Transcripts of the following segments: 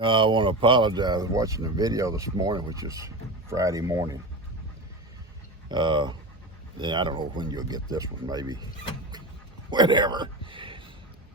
I want to apologize. I was watching a video this morning, which is Friday morning. And I don't know when you'll get this one, maybe whatever.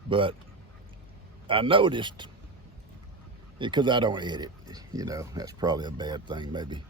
But I noticed, because I don't edit, that's probably a bad thing maybe,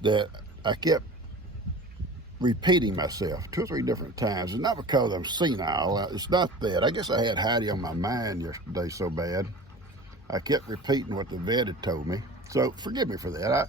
that I kept repeating myself 2 or 3 different times. It's not because I'm senile. It's not that. I guess I had Heidi on my mind yesterday so bad. I kept repeating what the vet had told me. So forgive me for that.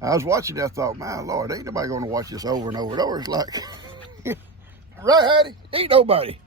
I was watching it, I thought, my Lord, ain't nobody going to watch this over and over and over. It's like, right, Heidi? Ain't nobody.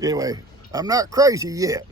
Anyway, I'm not crazy yet.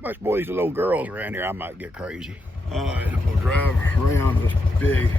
Much more these little girls around here, I might get crazy. All right, I'm going to drive around this big,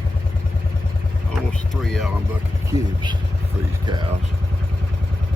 almost 3-gallon bucket of cubes for these cows.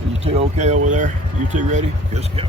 Are you two okay over there? You two ready? Let's go.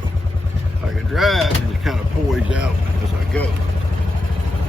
I can drive and just kind of poise out as I go.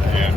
And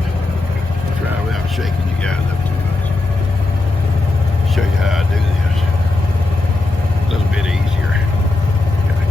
try without shaking you guys up too much. Show you how I do this. A little bit easier. Okay.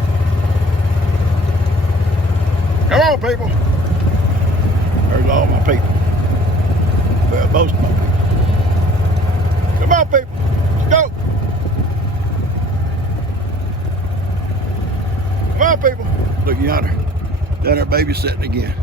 Come on, people. There's all my people. Well, most of my people. Come on, people. Let's go. Come on, people. Look yonder. Down there babysitting again.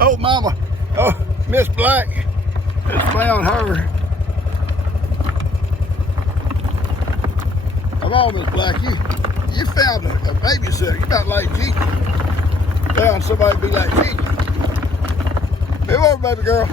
Oh, mama. Oh, Miss Black has found her. Come on, Miss Black. You found a babysitter. You're not like Gigi. Found somebody to be like Gigi. Come on, baby girl.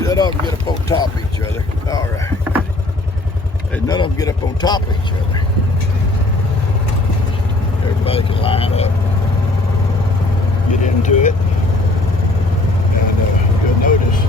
None of them get up on top of each other. All right. And none of them get up on top of each other. Everybody can line up, get into it. And you'll notice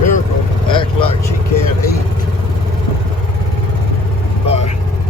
Miracle acts like she can't eat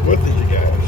with these guys.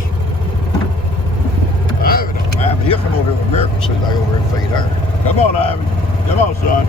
Ivy don't mind. He'll come over here with Miracle as soon as I go over and feed her. Come on, Ivy. Come on, son.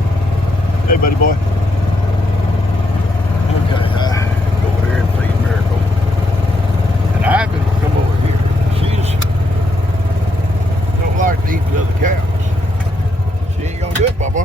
Hey, buddy boy. Okay, go over here and feed Miracle. And Ivy will come over here. She's don't like to eat the other cows. She ain't gonna do it, Bubba.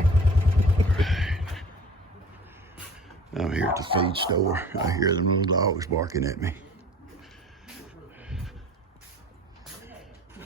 I'm here at the feed store. I hear them little dogs barking at me.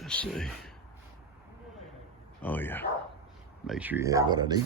Let's see. Oh yeah. Make sure you have what I need.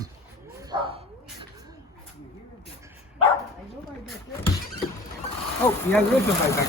Oh, yeah, there is somebody back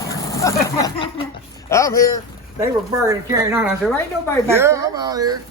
there. I'm here. They were burning and carrying on. I said, ain't nobody back Yeah, there. I'm out here.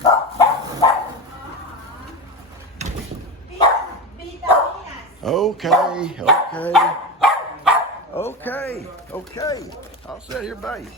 Okay. I'll sit here by you.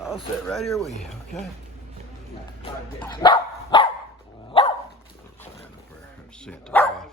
I'll sit right here with you, okay? Sent to Ralph.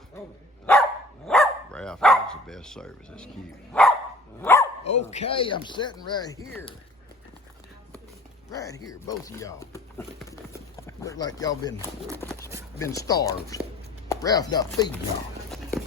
Ralph is the best service. That's cute. Okay, I'm sitting right here. Right here, both of y'all. Look like y'all been starved. Ralph not feeding y'all.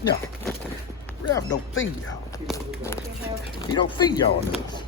No. Ralph don't feed y'all. He don't feed y'all enough.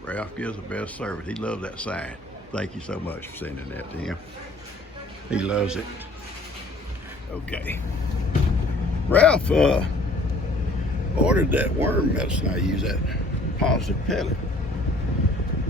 Ralph gives the best service. He loves that sign. Thank you so much for sending that to him. He loves it. Okay. Ralph ordered that worm medicine I use, that positive pellet.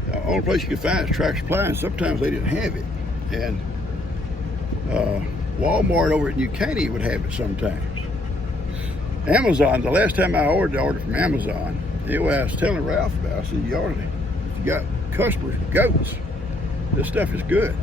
The only place you can find is Tractor Supply, and sometimes they didn't have it. And Walmart over at New Caney would have it sometimes. Amazon, the last time I ordered from Amazon, anyway, I was telling Ralph about it. I said, you got customers, goats, this stuff is good.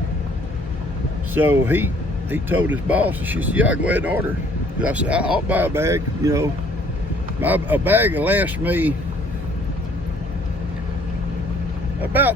So he told his boss, and she said, yeah, go ahead and order. I said, I'll buy a bag, a bag will last me about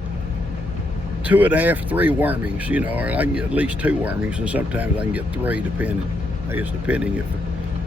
2.5, 3 wormings, or I can get at least 2 wormings, and sometimes I can get 3, depending if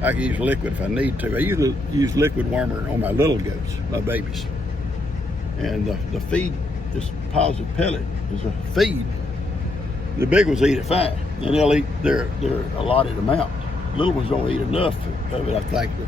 I can use liquid if I need to. I usually use liquid wormer on my little goats, my babies. And the feed, this positive pellet is a feed. The big ones eat it fine, and they'll eat their allotted amount. Little ones don't eat enough of it, I think, to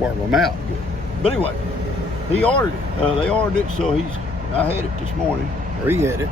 worm them out. But anyway, he ordered it. They ordered it, so I had it this morning, or he had it,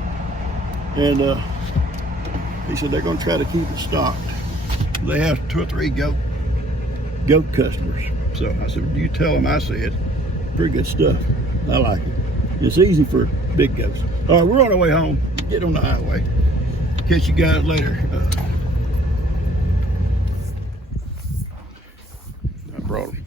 and he said they're going to try to keep it stocked. They have 2 or 3 goat customers. So I said, you tell them I said, pretty good stuff. I like it. It's easy for big goats. All right, we're on our way home. Get on the highway. Catch you guys later. I brought them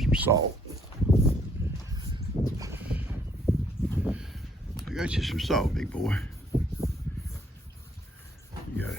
some salt. I got you some salt, big boy.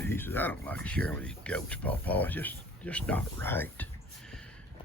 He says, I don't like sharing with these goats, Pawpaw. It's just not right.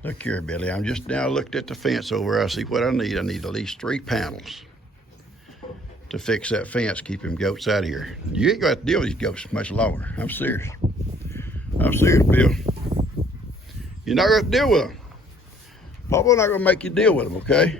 Look here, Billy. I'm just now looked at the fence over. I see what I need. I need at least 3 panels to fix that fence, keep them goats out of here. You ain't got to deal with these goats much longer. I'm serious. I'm serious, Bill. You're not going to deal with them. Papa's not going to make you deal with them, okay?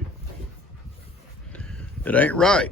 It ain't right.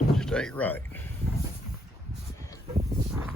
It just ain't right.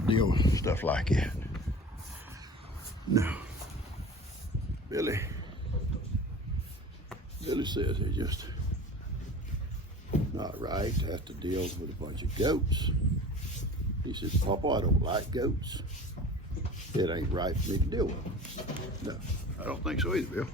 Deal with stuff like that. No. Billy says it's just not right to have to deal with a bunch of goats. He says, Papa, I don't like goats. It ain't right for me to deal with them. No, I don't think so either, Bill.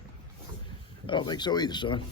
I don't think so either, son.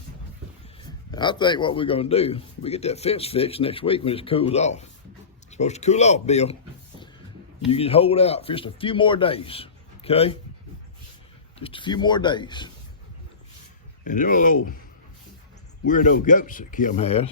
I think what we're going to do, we get that fence fixed next week when it cools off. It's supposed to cool off, Bill. You can hold out for just a few more days, okay? Just a few more days. And them little weirdo goats that Kim has,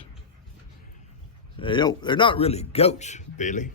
they're not really goats, Billy.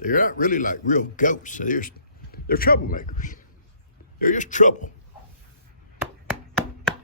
They're not really like real goats. They're troublemakers. They're just trouble.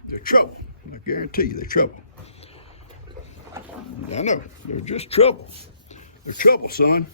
They're trouble. I guarantee you, they're trouble. I know. They're just trouble. They're trouble, son.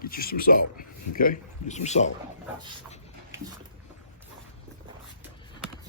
Get you some salt, okay? Get some salt.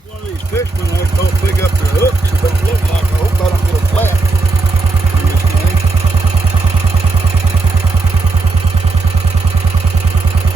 One of these fishermen don't pick up their hooks. It don't look like, I hope I don't get a flat in this thing.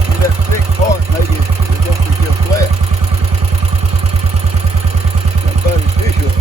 See that thick part, maybe it don't get flat. Somebody's fish hook.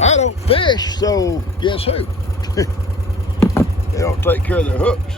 I don't fish, so guess who? They don't take care of their hooks.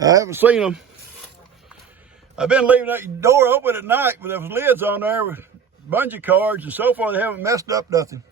I haven't seen them. I've been leaving that door open at night with those lids on there with bungee cords, and so far they haven't messed up nothing.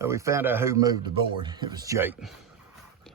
So we found out who moved the board. It was Jake.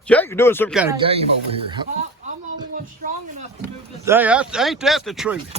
Jake, you're doing some kind of game over here. I'm the only one strong enough to move this. Hey, ain't that the truth?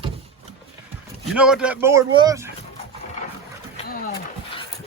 You know what that board was?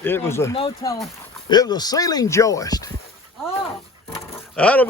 It was no telling. It was a ceiling joist. Oh. Out of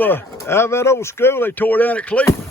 that old school they tore down at Cleveland.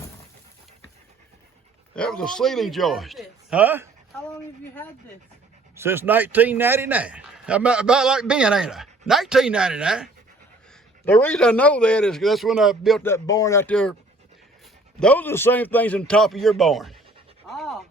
That was a ceiling joist. Huh? How long have you had this? Since 1999. About like Ben, ain't I? 1999. The reason I know that is that's when I built that barn out there. Those are the same things on top of your barn. Oh.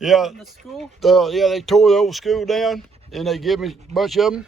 Yeah. In the school? Yeah, they tore the old school down and they gave me a bunch of them.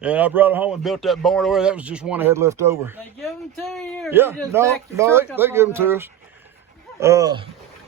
And I brought it home and built that barn over. That was just one I had left over. They give them to you? Yeah, they give them to us.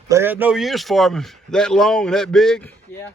They had no use for them that long and that big. Yeah.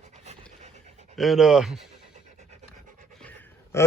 And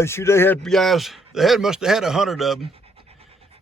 shoot, they had guys. They must have had 100 of them,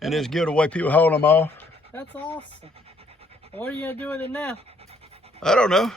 and just give it away. People hauling them off. That's awesome. What are you gonna do with it now? I don't know.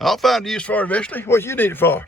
I'll find a use for it eventually. What you need it for?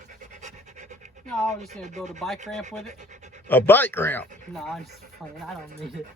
No, I was just gonna build a bike ramp with it. A bike ramp? No, I'm just playing. I don't need it.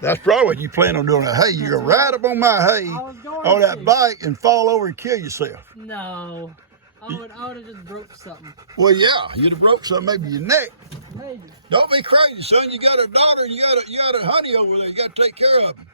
That's probably what you plan on doing. Hey, you're gonna ride up on my hay on that bike and fall over and kill yourself. No. I would have just broke something. Well, yeah, you'd have broke something, maybe your neck. Maybe. Don't be crazy, son. You got a daughter, you got a honey over there. You got to take care of him.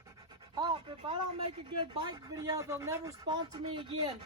Pop, if I don't make a good bike video, they'll never sponsor me again.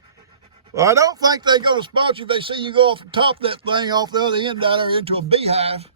Well, I don't think they're going to sponsor you if they see you go off the top of that thing, off the other end down there into a beehive.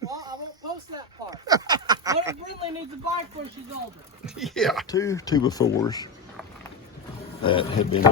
Well, I won't post that part. What if Brindley needs a bike when she's older? Yeah. Two 2x4s that had been,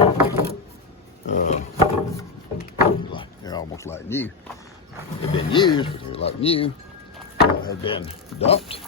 they're almost like new. They've been used, but they're like new. Had been dumped.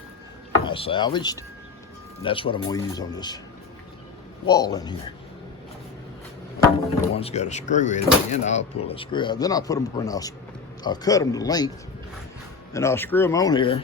I salvaged. And that's what I'm going to use on this wall in here. One's got a screw in it, and I'll pull a screw out. Then I'll put them and I'll cut them to length, and I'll screw them on here,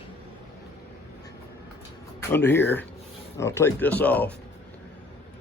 under here. I'll take this off,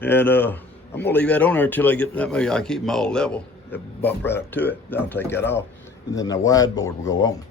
and I'm gonna leave that on there until I get that. Maybe I keep them all level. They bump right up to it. Then I'll take that off, and then the wide board will go on,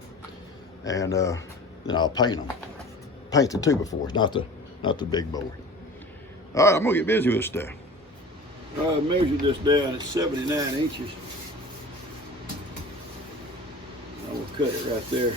and then I'll paint them. Paint the 2x4s, not the big board. All right, I'm gonna get busy with this stuff. I measured this down at 79 inches. I will cut it right there.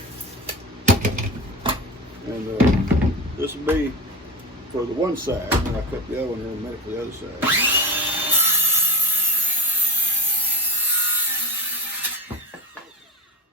And this will be for the one side, and I'll cut the other one in a minute for the other side.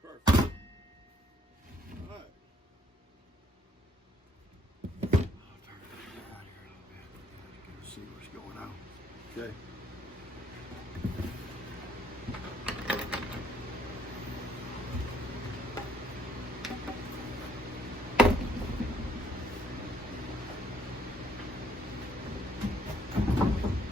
Perfect. All right. I'll turn it out here a little bit. See what's going on. Okay.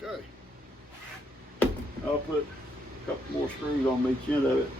Okay. I'll put a couple more screws on each end of it,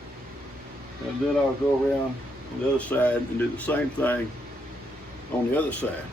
and then I'll go around on the other side and do the same thing on the other side.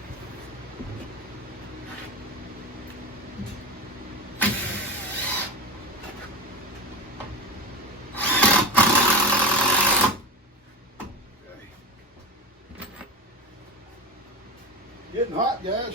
Okay. Getting hot, guys.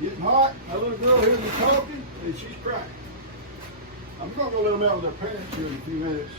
Getting hot. My little girl hears me talking, and she's crying. I'm going to go let them out with their parents here in a few minutes.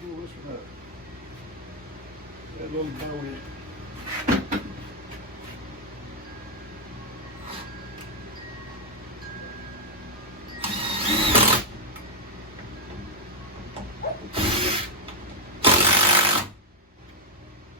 Pull this one up. That little bow in it.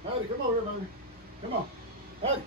Hattie, come over here, baby. Come on. Hattie,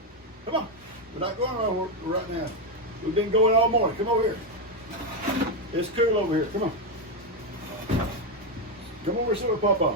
come on. We're not going around right now. We've been going all morning. Come over here. It's cool over here. Come on. Come over and sit with Papa.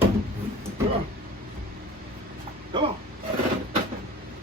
Come on. Come on.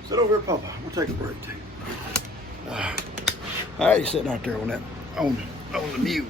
Sit over here, Papa. We'll take a break too. Hattie's sitting out there on the mule.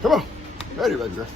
Come on. Ready, baby girl.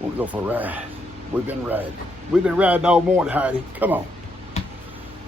Want to go for a ride. We've been riding. We've been riding all morning, Heidi. Come on.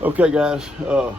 Okay, guys. I'm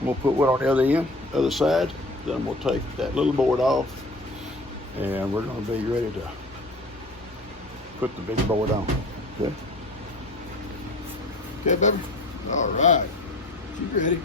gonna put one on the other end, other side. Then I'm gonna take that little board off, and we're gonna be ready to put the big board on. Okay. Okay, baby. All right. She's ready.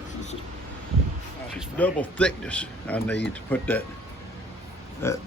She's double thickness I need to put that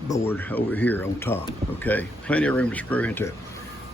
board over here on top. Okay. Plenty of room to screw into it.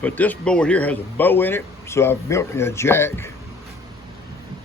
But this board here has a bow in it, so I've built me a jack.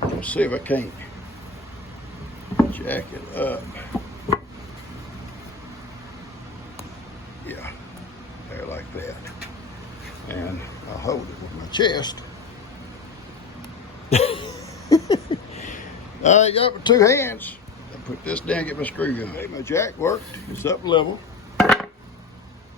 Let's see if I can't jack it up. Yeah, there like that. And I'll hold it with my chest. I got my two hands. I put this down, get my screw gun. Okay, my jack worked. It's up level.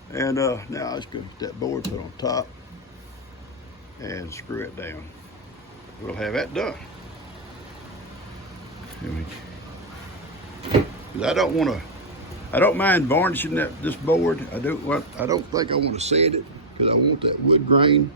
And now I just put that board put on top and screw it down. We'll have that done. I don't mind varnishing this board. I don't think I want to sand it because I want that wood grain.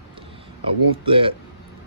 I want that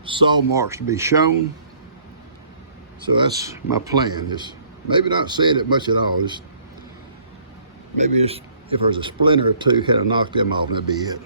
saw marks to be shown So that's my plan. Is maybe not saying it much at all. Just maybe just if there's a splinter or two, kind of knock them off, and that'd be it.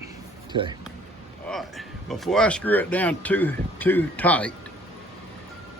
Okay. All right. Before I screw it down too tight,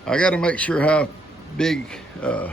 I got to make sure how big the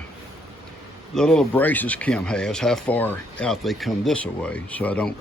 little braces Kim has, how far out they come this way, so I don't,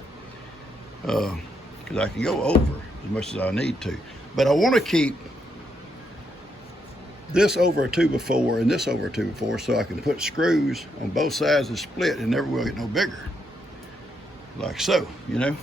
because I can go over as much as I need to. But I want to keep this over a 2x4 and this over a 2x4 so I can put screws on both sides of the split and never will get no bigger. Like so, you know.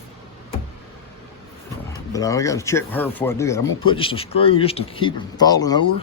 But I got to check with her before I do that. I'm going to put just a screw just to keep it from falling over.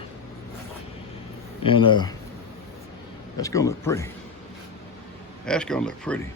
And that's going to look pretty. That's going to look pretty.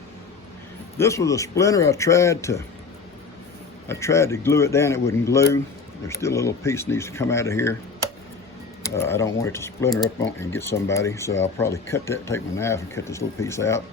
This was a splinter I tried to glue it down. It wouldn't glue. There's still a little piece that needs to come out of here. I don't want it to splinter up on and get somebody, so I'll probably cut that, take my knife and cut this little piece out.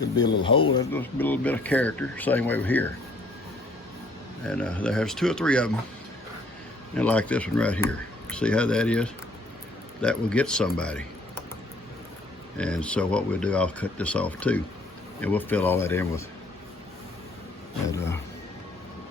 It'll be a little hole, there'll be a little bit of character, same way over here. And there's 2 or 3 of them, and like this one right here. See how that is? That will get somebody. And so what we'll do, I'll cut this off too, and we'll fill all that in with that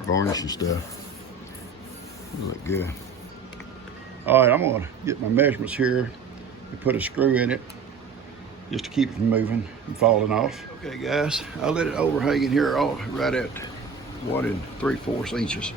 varnish and stuff. It'll look good. All right, I'm gonna get my measurements here and put a screw in it just to keep it from moving and falling off. Okay guys, I let it overhang in here all right at 1 3/4 inches.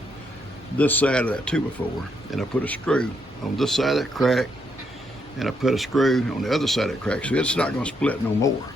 This side of that 2x4, and I put a screw on this side of that crack, and I put a screw on the other side of that crack, so it's not gonna split no more.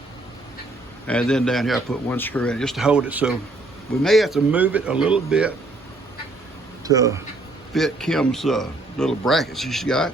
And then down here I put 1 screw in it just to hold it, so we may have to move it a little bit to fit Kim's little brackets she's got.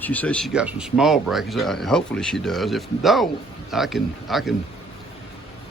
She says she's got some small brackets. Hopefully she does. If don't, I can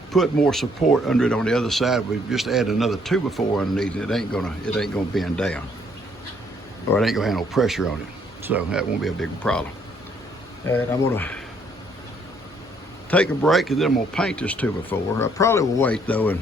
put more support under it on the other side. We just add another 2x4 underneath it. It ain't gonna bend down, or it ain't gonna have no pressure on it. So that won't be a big problem. And I'm gonna take a break, and then I'm gonna paint this 2x4. I probably will wait though and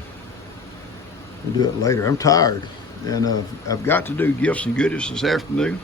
do it later. I'm tired. And I've got to do gifts and goodies this afternoon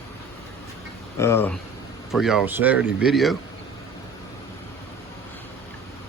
for y'all's Saturday video.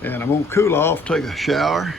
And I'm gonna cool off, take a shower.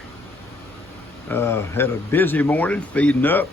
Had a busy morning feeding up,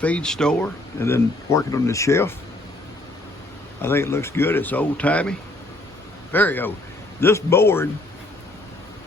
feed store, and then working on the shelf. I think it looks good. It's old timey, very old. This board,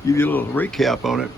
give you a little recap on it.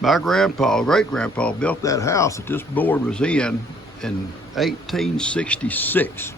My grandpa, great-grandpa, built that house that this board was in 1866.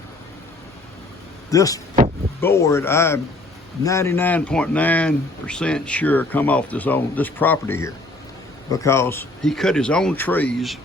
This board, I'm 99.9% sure come off this property here, because he cut his own trees.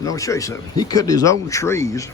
And I'll show you something. He cut his own trees,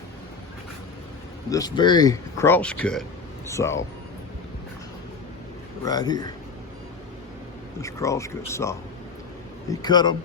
this very crosscut saw right here. This crosscut saw. He cut them,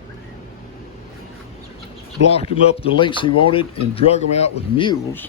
blocked them up the lengths he wanted, and drug them out with mules.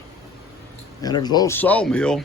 And there was a little sawmill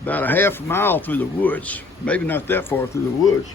about a half a mile through the woods, maybe not that far through the woods,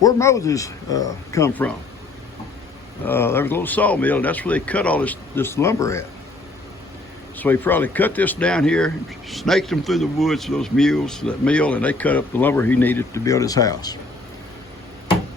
where Moses come from. There was a little sawmill, and that's where they cut all this lumber at. So he probably cut this down here, snaked them through the woods, those mules, that mill, and they cut up the lumber he needed to build his house.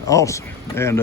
Awesome. And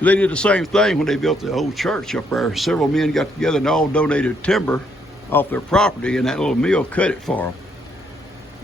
they did the same thing when they built the old church up there. Several men got together and all donated timber off their property, and that little mill cut it for them.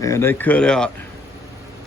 And they cut out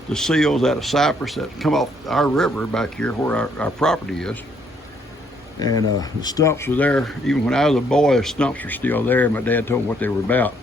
the seals out of cypress that come off our river back here where our property is. And the stumps were there. Even when I was a boy, the stumps were still there. My dad told me what they were about.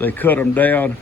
They cut them down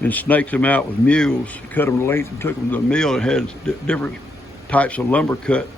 and snaked them out with mules, cut them to length, and took them to the mill and had different types of lumber cut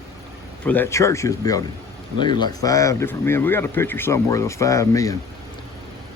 for that church he was building. I think it was like 5 different men. We got a picture somewhere of those 5 men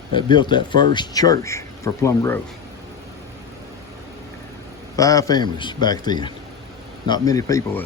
that built that first church for Plum Grove. 5 families back then. Not many people.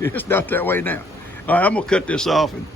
It's not that way now. All right, I'm gonna cut this off and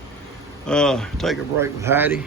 take a break with Heidi.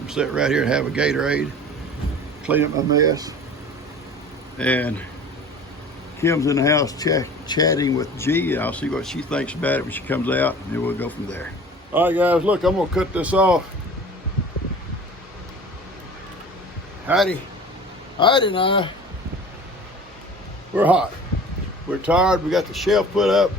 I'm sit right here and have a Gatorade, clean up my mess. And Kim's in the house chatting with G, and I'll see what she thinks about it when she comes out, and then we'll go from there. All right, guys, look, I'm gonna cut this off. Heidi and I, we're hot. We're tired. We got the shelf put up.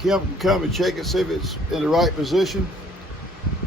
Kim can come and check it, see if it's in the right position.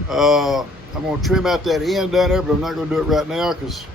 I'm going to trim out that end down there, but I'm not going to do it right now because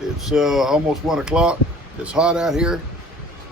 it's almost 1 o'clock. It's hot out here.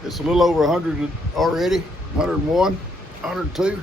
It's a little over 100 already, 101, 102.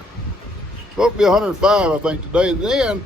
Supposed to be 105, I think, today. Then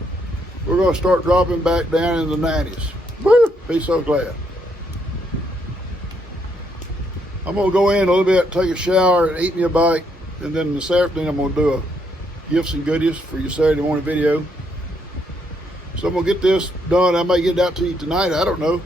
we're going to start dropping back down in the 90s. Woo! Be so glad. I'm going to go in a little bit, take a shower, and eat me a bite. And then this afternoon, I'm going to do a gifts and goodies for your Saturday morning video. So I'm going to get this done. I may get it out to you tonight. I don't know.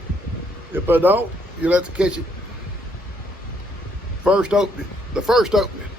If I don't, you'll have to catch it. The first opening.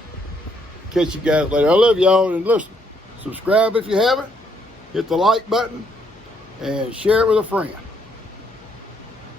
Catch you guys later. I love y'all. And listen, subscribe if you haven't. Hit the like button. And share it with a friend.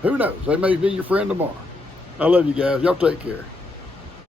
Who knows? They may be your friend tomorrow. I love you guys. Y'all take care.